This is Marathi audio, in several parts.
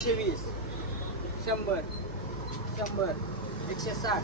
120, 100, 100, 160,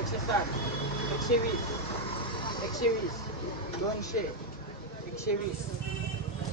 160, 120, 120, 200, 120,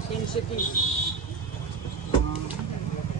330,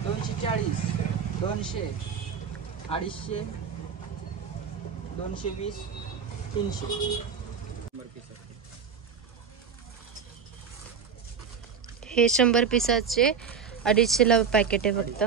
240, 200, 250, 220, 300. हे 100 पिसाचे 250ला पॅकेट आहे फक्त.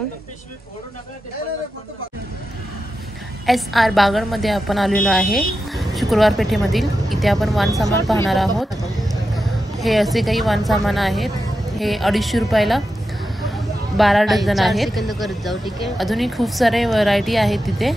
SR बागडमध्ये आपण आलेलो आहे, शुक्रवार पेठेमधील. इथे आपण वाण सामान पाहणार आहोत. हे असे काही वाण सामान आहेत. हे 250 रुपयाला 12 डझन आहेत. करत जाऊ, ठीक आहे. अजूनही खूप सारे व्हरायटी आहेत तिथे.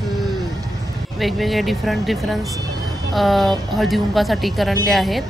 वेगवेगळे डिफरन्स हळदी कुंकासाठी करंडे आहेत.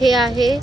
हे आहे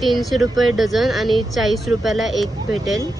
300 रुपये डझन आणि 40 रुपयाला एक भेटेल.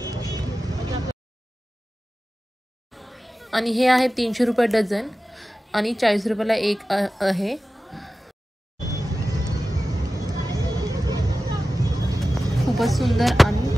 आणि हे आहे 300 रुपये डझन आणि 40 रुपयाला एक आहे. खूपच सुंदर आणि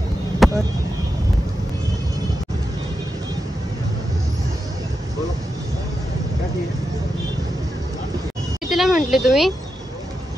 कितीला म्हटले तुम्ही?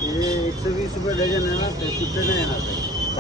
120 रुपये डझन आहे ना, ते कुठे नाही येणार.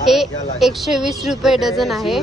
हे 120 रुपये डझन आहे.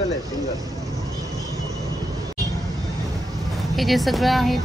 हे जे सगळं आहे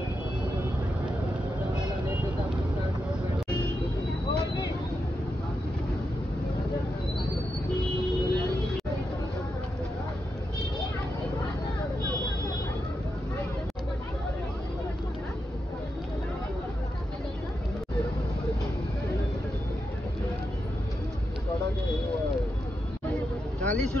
₹40.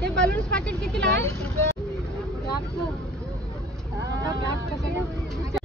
ते बलून्स पॅकेट कितीला आहे?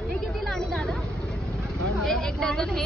हे कितीला आणि दादा? एक डझन हे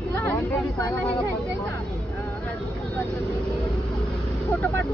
तुला हळदी कुंकवाला हे घ्यायचंय का? हळदी कुंकवाचं फोटो पाठवू.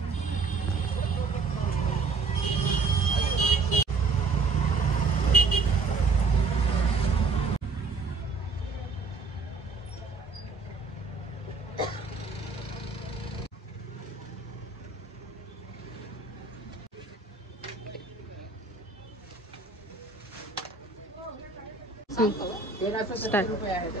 स्टार्ट. रुपये आहे ते.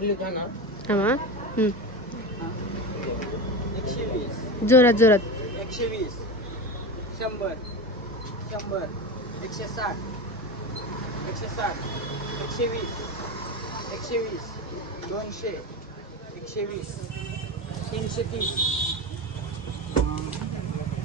लिहिता ना. 120, जोरात जोरात. 120, 100, 100, 160, 160, 120, 120, 200, 120, 330,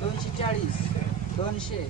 240, 200,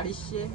250,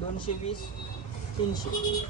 220, 300.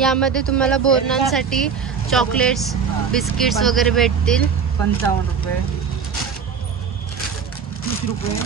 यामध्ये तुम्हाला बोरणांसाठी चॉकलेट्स, बिस्किट्स वगैरे भेटतील. 55 रुपये, 30 रुपये,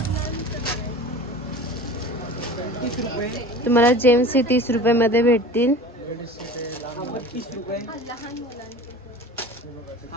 30 रुपये, तुम्हाला जेम्स हे 30 रुपये मध्ये भेटतील. 32 रुपये,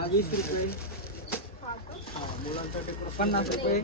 20 रुपये, 50 रुपये,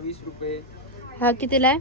20 रुपये. हा कितीला आहे?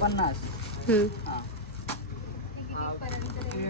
50.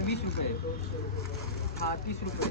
20 रुपये, 30 रुपये.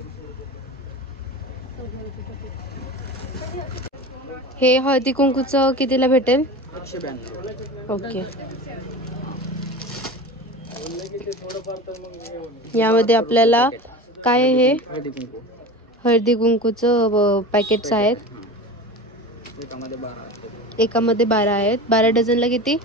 हे हळदी कुंकूचं कितीला भेटेल? 192. ओके. यामध्ये आपल्याला काय आहे? हे हळदी कुंकू हळदी कुंकूचं पॅकेट्स आहेत. एकामध्ये 12 आहेत. 12 डझनला किती?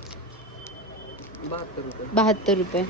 72 रुपये. 72 रुपये.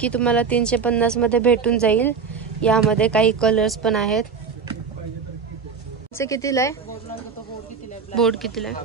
की तुम्हाला 350 मध्ये भेटून जाईल. यामध्ये काही कलर्स पण आहेत. कितीला आहे? बोर्ड कितीला आहे?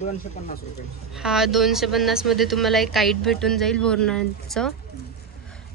250 रुपये. हा 250 मध्ये तुम्हाला एक काईट भेटून जाईल बोरणाचं.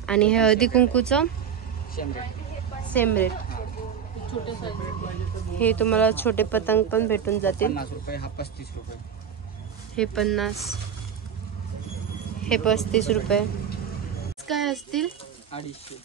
आणि हे हळदी कुंकूचं सेम रेट. हे तुम्हाला छोटे पतंग पण भेटून जातील. 50 रुपये. हा 35 रुपये. हे 50, हे 35 रुपये. काय असतील 250.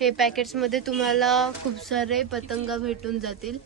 हे पॅकेट्समध्ये तुम्हाला खूप सारे पतंग भेटून जातील.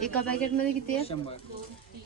एका पॅकेटमध्ये किती आहे? 100.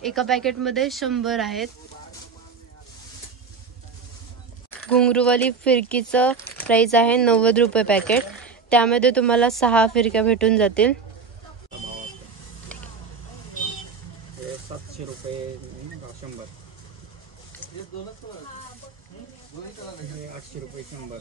एका पॅकेटमध्ये 100 आहेत. घुंगरूवाली फिरकीचं प्राइस आहे 90 रुपये पॅकेट. त्यामध्ये तुम्हाला 6 फिरक्या भेटून जातील. 700 रुपये 100. 800 रुपये 100.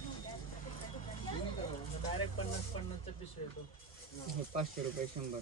500 रुपये 100.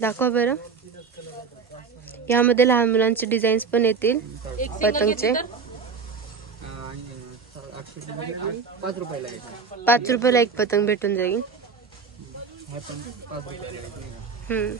दाखवा बरं. यामध्ये लहान मुलांचे डिझाईन्स पण येतील पतंगचे. 5 रुपयाला आहे. 5 रुपयाला एक पतंग भेटून जाईल. हा पण 5 रुपयाला आहे. 100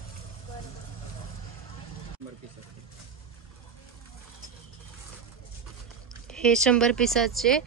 हे 100 पिसाचे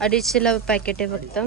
250ला पॅकेट आहे फक्त.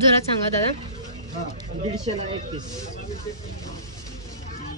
जरा सांगा दादा. 150ला एक पीस.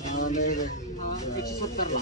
170 ला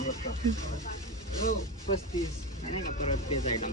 35 नाही का परत तेच आयटम.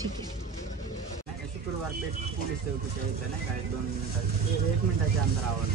ठीक आहे. शुक्रवार पेठ पोलीस चौकीच्या इथं नाही काय 2 मिनिटात 1 मिनिटाच्या अंतरावर.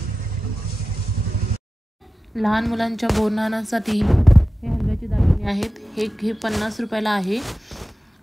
लहान मुलांच्या बोरनासाठी हे हलव्याचे दागिने आहेत. हे 50 रुपयाला आहे.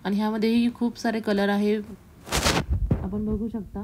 आणि ह्यामध्येही खूप सारे कलर आहे, आपण बघू शकता.